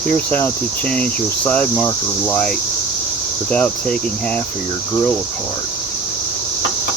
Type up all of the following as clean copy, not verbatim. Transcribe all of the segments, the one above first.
Here's how to change your side marker light without taking half of your grill apart.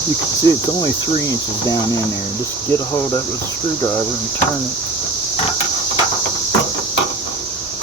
You can see it's only 3 inches down in there. Just get a hold of it with a screwdriver and turn it.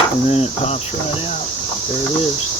And then it pops right out. There it is.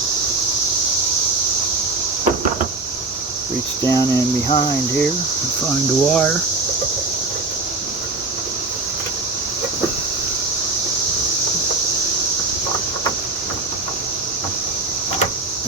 Reach down in behind here and find the wire.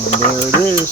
And there it is.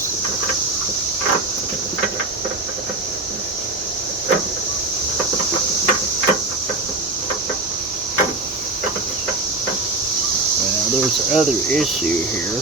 Well, there's other issue here.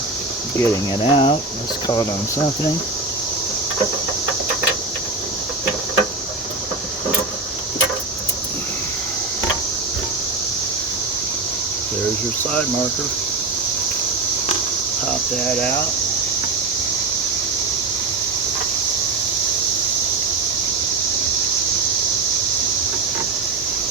Getting it out. It's caught on something. There's your side marker. Pop that out.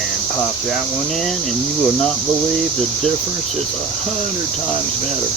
And pop that one in, and you will not believe the difference. It's 100 times better.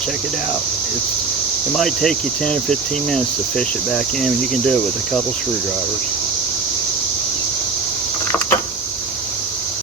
Check it out. It might take you 10 or 15 minutes to fish it back in, and you can do it with a couple screwdrivers.